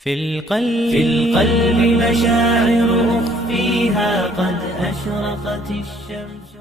في القلب مشاعر أخفيها قد أشرقت الشمس.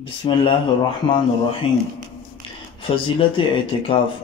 بسم اللہ الرحمن الرحیم. فضیلت اعتکاف.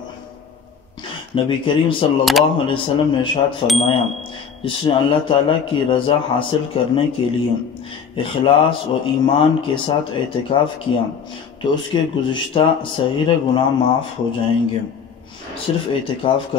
نبی کریم صلی اللہ علیہ وسلم نے ارشاد فرمایا، جس نے اللہ تعالیٰ کی رضا حاصل کرنے کے لیے اخلاص و ایمان کے ساتھ اعتکاف کیا تو اس کے گزشتہ صغیر گناہ معاف ہو جائیں گے. صرف اعتکاف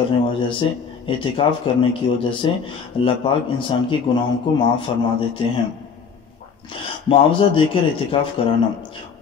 کرنے کی وجہ سے اللہ پاک انسان کے گناہوں کو معاف فرما دیتے ہیں. معاوضہ دے کر اعتکاف کرانا.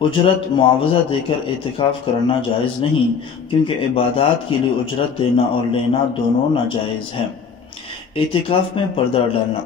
اجرت معاوضہ دے کر اعتکاف کرنا جائز نہیں، کیونکہ عبادات کے لیے اجرت دینا اور لینا دونوں ناجائز ہے. اعتکاف میں پردہ ڈالنا.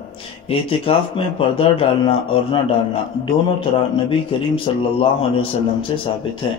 اعتکاف میں پردہ ڈالنا اور نہ ڈالنا دونوں طرح نبی کریم صلی اللہ علیہ وسلم سے ثابت ہے.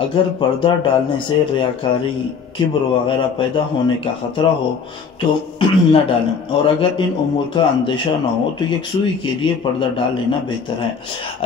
اگر پردہ ڈالنے سے ریاکاری، کبر وغیرہ پیدا ہونے کا خطرہ ہو تو نہ ڈالیں، اور اگر ان امور کا اندیشہ نہ ہو تو یکسوئی کے لیے پردہ ڈال لینا بہتر ہے.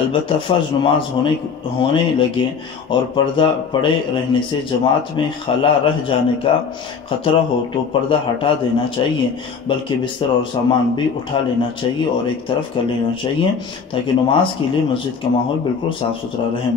البتہ فرض نماز ہونے لگے اور پردہ پڑے رہنے سے جماعت میں خلا رہ جانے کا خطرہ ہو تو پردہ ہٹا دینا چاہیے، بلکہ بستر اور سامان بھی اٹھا لینا چاہیے اور ایک طرف کر لینا چاہیے تاکہ نماز کے لیے مسجد کا ماحول بالکل صاف ستھرا رہے.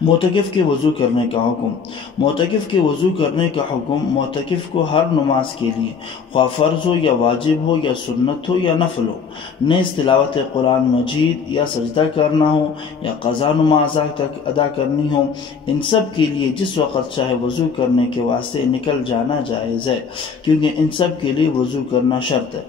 معتکف کے وضو کرنے کا حکم. معتکف کے وضو کرنے کا حکم معتکف کو ہر نماز کے لیے، خواہ فرض ہو یا واجب ہو یا سنت ہو یا نفل ہو، نیز تلاوت قرآن مجید یا سجدہ کرنا ہو یا قضا نماز ادا کرنی ہو، ان سب کے لیے جس وقت چاہے وضو کرنے کے واسطے نکل جانا جائز ہے، کیونکہ ان سب کے لیے وضو کرنا شرط ہے.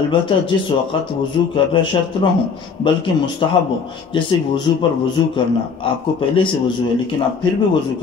البتہ جس وقت وضو کرنا شرط نہ ہو بلکہ مستحب ہو، جیسے وضو پر وضو کرنا، آپ کو پہلے سے وضو ہے لیکن آپ پھر بھی وضو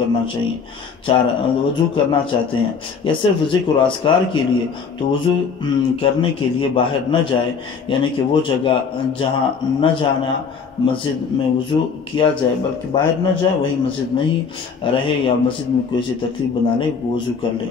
کرنا چاہتے ہیں، یا صرف ذکر و اذکار کے لیے، تو وضو کرنے کے لیے باہر نہ جائے، یعنی کہ وہ جگہ جہاں نہ جانا مسجد میں وضو کیا جائے بلکہ باہر نہ جائے، وہی مسجد میں ہی رہے یا مسجد میں کوئی سی ترتیب بنا لے، وضو کر لے.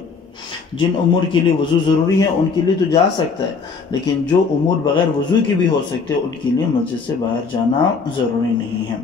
جن امور کے لیے وضو ضروری ہے ان کے لیے تو جا سکتا ہے، لیکن جو امور بغیر وضو کے بھی ہو سکتے ان کے لیے مسجد سے باہر جانا ضروری نہیں ہے.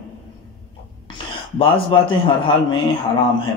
بعض باتیں ہر حال میں حرام ہیں،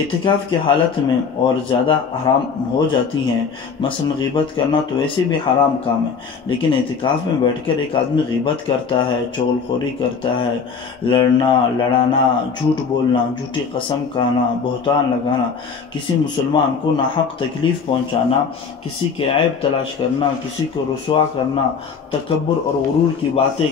اعتکاف کی حالت میں اور زیادہ حرام ہو جاتی ہیں. مثلا غیبت کرنا تو ویسے بھی حرام کام ہے، لیکن اعتکاف میں بیٹھ کر ایک آدمی غیبت کرتا ہے، چغل خوری کرتا ہے، لڑانا، جھوٹ بولنا، جھوٹی قسم کھانا، بہتان لگانا، کسی مسلمان کو ناحق تکلیف پہنچانا، کسی کے عیب تلاش کرنا، کسی کو رسوا کرنا، تکبر اور غرور کی باتیں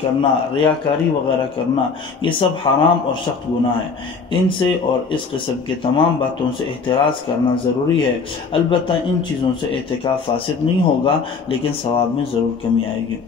کرنا، ریاکاری وغیرہ کرنا، یہ سب حرام اور سخت گناہ ہے. ان سے اور اس قسم کے تمام باتوں سے احتراز کرنا ضروری ہے. البتہ ان چیزوں سے اعتکاف فاسد نہیں ہوگا، لیکن ثواب میں ضرور کمی آئے گی.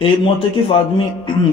ایک معتکف آدمی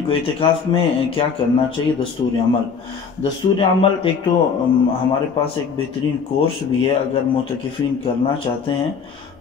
کو اعتکاف میں کیا کرنا چاہیے؟ دستور عمل ایک تو ہمارے پاس ایک بہترین کورس بھی ہے. اگر معتکفین کرنا چاہتے ہیں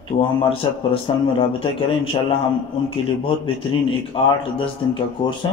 تو وہ ہمارے ساتھ پرستان میں رابطہ کریں، انشاءاللہ ہم ان کے لیے بہت بہترین ایک 8-10 دن کا کورس ہے،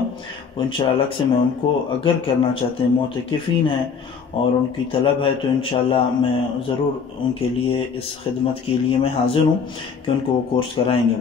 وہ انشاءاللہ الگ سے میں ان کو اگر کرنا چاہتے ہیں، معتکفین ہیں اور ان کی طلب ہے، تو انشاءاللہ میں ضرور ان کے لیے اس خدمت کے لیے میں حاضر ہوں کہ ان کو وہ کورس کرائیں گے.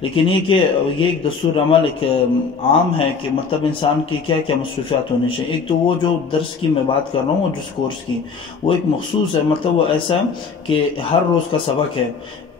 لیکن یہ ایک دستور عمل ایک عام ہے کہ مطلب انسان کی کیا کیا مصروفیات ہونے چاہیے. ایک تو وہ جو درس کی میں بات کر رہا ہوں، جس کورس کی، وہ ایک مخصوص ہے، مطلب وہ ایسا کہ ہر روز کا سبق ہے،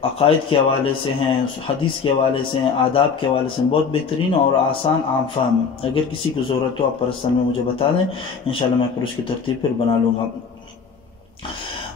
عقائد کے حوالے سے ہیں، حدیث کے حوالے سے ہیں، آداب کے حوالے سے ہیں، بہت بہترین اور آسان عام فہم ہے. اگر کسی کو ضرورت ہو آپ پرسنل میں مجھے بتا دیں، انشاءاللہ میں پھر اس کی ترتیب پھر بنا لوں گا.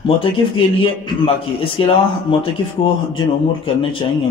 معتکف کے لیے باقی اس کے علاوہ معتکف کو جن امور کرنے چاہیے،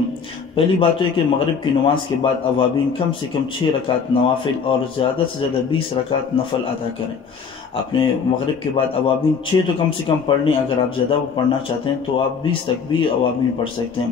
پہلی بات ہے کہ مغرب کی نماز کے بعد اوابین کم سے کم 6 رکعت نوافل اور زیادہ سے زیادہ 20 رکعت نفل ادا کریں. آپ نے مغرب کے بعد اوابین 6 تو کم سے کم پڑھ لیں، اگر آپ زیادہ وہ پڑھنا چاہتے ہیں تو آپ 20 تک بھی اوابین پڑھ سکتے ہیں.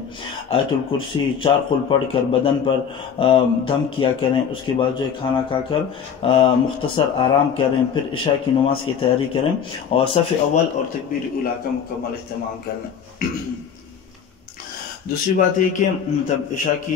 آیت الکرسی 4 قل پڑھ کر بدن پر دم کیا کریں، اس کے بعد جو ہے کھانا کھا کر مختصر آرام کریں، پھر عشاء کی نماز کی تیاری کریں اور صف اول اور تکبیر اولیٰ کا مکمل اہتمام کریں. دوسری بات یہ کہ تب عشاء کی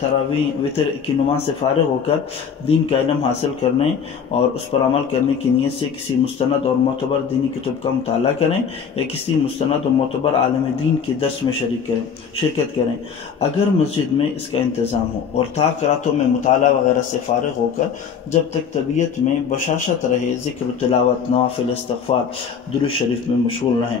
تراویح وطر کی نماز سے فارغ ہو کر دین کا علم حاصل کرنے اور اس پر عمل کرنے کی نیت سے کسی مستند اور معتبر دینی کتب کا مطالعہ کریں یا کسی مستند اور معتبر عالم دین کے درس میں شرکت کریں اگر مسجد میں اس کا انتظام ہو، اور تاک راتوں میں مطالعہ وغیرہ سے فارغ ہو کر جب تک طبیعت میں بشاشت رہے ذکر و تلاوت، نوافل، استغفار، درود شریف میں مشغول رہیں،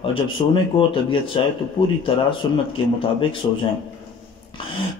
اور جب سونے کو طبیعت چاہے تو پوری طرح سنت کے مطابق سو جائیں۔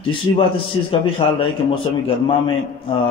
تیسری بات اس چیز کا بھی خیال رہے کہ موسم گرما میں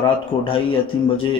رات کو 2:30 یا 3 بجے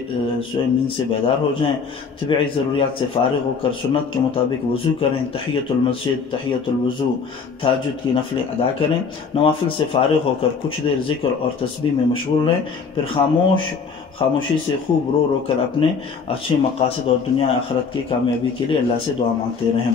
نیند سے بیدار ہو جائیں، طبعی ضروریات سے فارغ ہو کر سنت کے مطابق وضو کریں، تحیت المسجد، تحیت الوضو، تہجد کی نفلیں ادا کریں، نوافل سے فارغ ہو کر کچھ دیر ذکر اور تسبیح میں مشغول رہیں، پھر خاموشی سے خوب رو رو کر اپنے اچھے مقاصد اور دنیا آخرت کی کامیابی کے لیے اللہ سے دعا مانگتے رہیں۔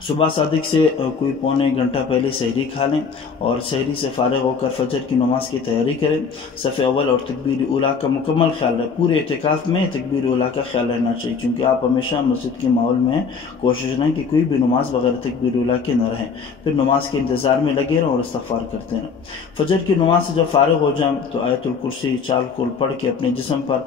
صبح صادق سے کوئی پونے گھنٹہ پہلے سحری کھا لیں اور سحری سے فارغ ہو کر فجر کی نماز کی تیاری کریں۔ صف اول اور تکبیر اولیٰ کا مکمل خیال رہے، پورے اعتکاف میں تکبیر اولیٰ کا خیال رہنا چاہیے، کیونکہ آپ ہمیشہ مسجد کے ماحول میں کوشش رہیں کہ کوئی بھی نماز بغیر تکبیر اولیٰ کے نہ رہیں، پھر نماز کے انتظار میں لگے رہیں اور استغفار کرتے رہیں۔ فجر کی نماز سے جب فارغ ہو جائیں تو آیت الکرسی 4 کل پڑھ کے اپنے جسم پر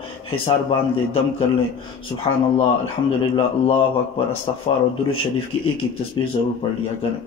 حصار باندھ دے دم کر لیں، سبحان اللہ، الحمدللہ، اللہ اکبر، استغفار اور درود شریف کی ایک تسبیح ضرور پڑھ لیا کریں۔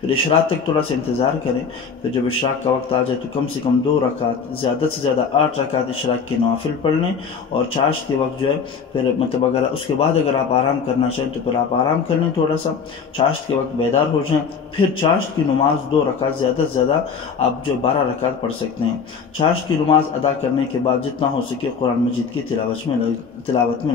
پھر اشراق تک تھوڑا سا انتظار کریں، پھر جب اشراق کا وقت آ جائے تو کم سے کم 2 رکعت، زیادہ سے زیادہ 8 رکعت اشراق کے نوافل پڑھ لیں، اور چاشت کے وقت جو ہے پھر اگر اس کے بعد اگر آپ آرام کرنا چاہیں تو پھر آپ آرام کر لیں تھوڑا سا، چاشت کے وقت بیدار ہو جائیں، پھر چاشت کی نماز 2 رکعت، زیادہ سے زیادہ آپ جو 12 رکعت پڑھ سکتے ہیں۔ چاشت کی نماز ادا کرنے کے بعد جتنا ہو سکے قرآن مجید کی تلاوت میں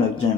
لگ جائیں۔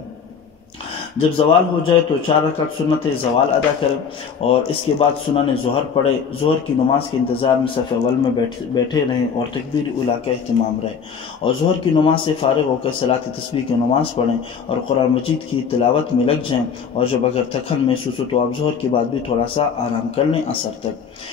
جب زوال ہو جائے تو 4 رکعت سنت زوال ادا کریں، اور اس کے بعد سنن ظہر پڑھے۔ ظہر کی نماز کے انتظار میں صف اول میں بیٹھے رہیں اور تکبیر اولیٰ کا اہتمام رہے، اور ظہر کی نماز سے فارغ ہو کر صلاۃ تسبیح کی نماز پڑھیں اور قرآن مجید کی تلاوت میں لگ جائیں، اور جب اگر تھکن محسوس ہو تو آپ ظہر کے بعد بھی تھوڑا سا آرام کر لیں عصر تک۔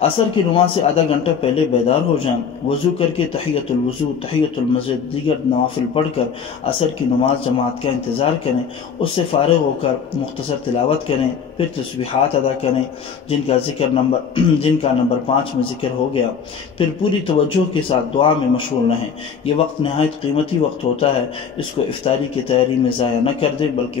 عصر کی نماز سے آدھا گھنٹہ پہلے بیدار ہو جائیں، وضو کر کے تحیت الوضو، تحیت المسجد، دیگر نوافل پڑھ کر عصر کی نماز جماعت کا انتظار کریں، اس سے فارغ ہو کر مختصر تلاوت کریں، پھر تسبیحات ادا کریں جن کا نمبر 5 میں ذکر ہو گیا، پھر پوری توجہ کے ساتھ دعا میں مشغول رہیں۔ یہ وقت نہایت قیمتی وقت ہوتا ہے، اس کو افطاری کی تیاری میں ضائع نہ کر دیں، بلکہ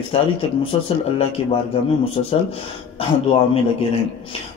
افطاری تک مسلسل اللہ کی بارگاہ میں مسلسل دعا میں لگے رہیں۔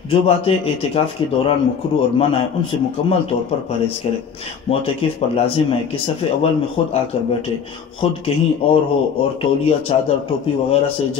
جو باتیں اعتکاف کے دوران مکروہ اور منع ہے ان سے مکمل طور پر پرہیز کریں۔ معتکف پر لازم ہے کہ صف اول میں خود آ کر بیٹھے، خود کہیں اور ہو اور تولیہ، چادر، ٹوپی وغیرہ سے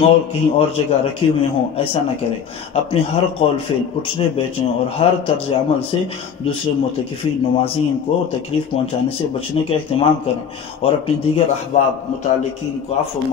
اور کہیں اور جگہ رکھے ہوئے ہوں، ایسا نہ کریں۔ اپنے ہر قول فعل، اٹھنے بیٹھنے اور ہر طرز عمل سے دوسرے معتکفین نمازین کو تکلیف پہنچانے سے بچنے کا اہتمام کریں، اور اپنی دیگر احباب متعلقین کو عفو و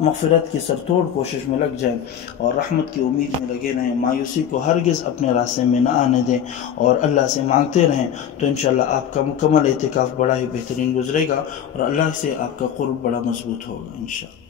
مغفرت کی سرتوڑ کوشش میں لگ جائیں اور رحمت کی امید میں لگے رہیں۔ مایوسی کو ہرگز اپنے راستے میں نہ آنے دیں اور اللہ سے مانگتے رہیں، تو انشاءاللہ آپ کا مکمل اعتکاف بڑا ہی بہترین گزرے گا اور اللہ سے آپ کا قرب بڑا مضبوط ہوگا انشاءاللہ۔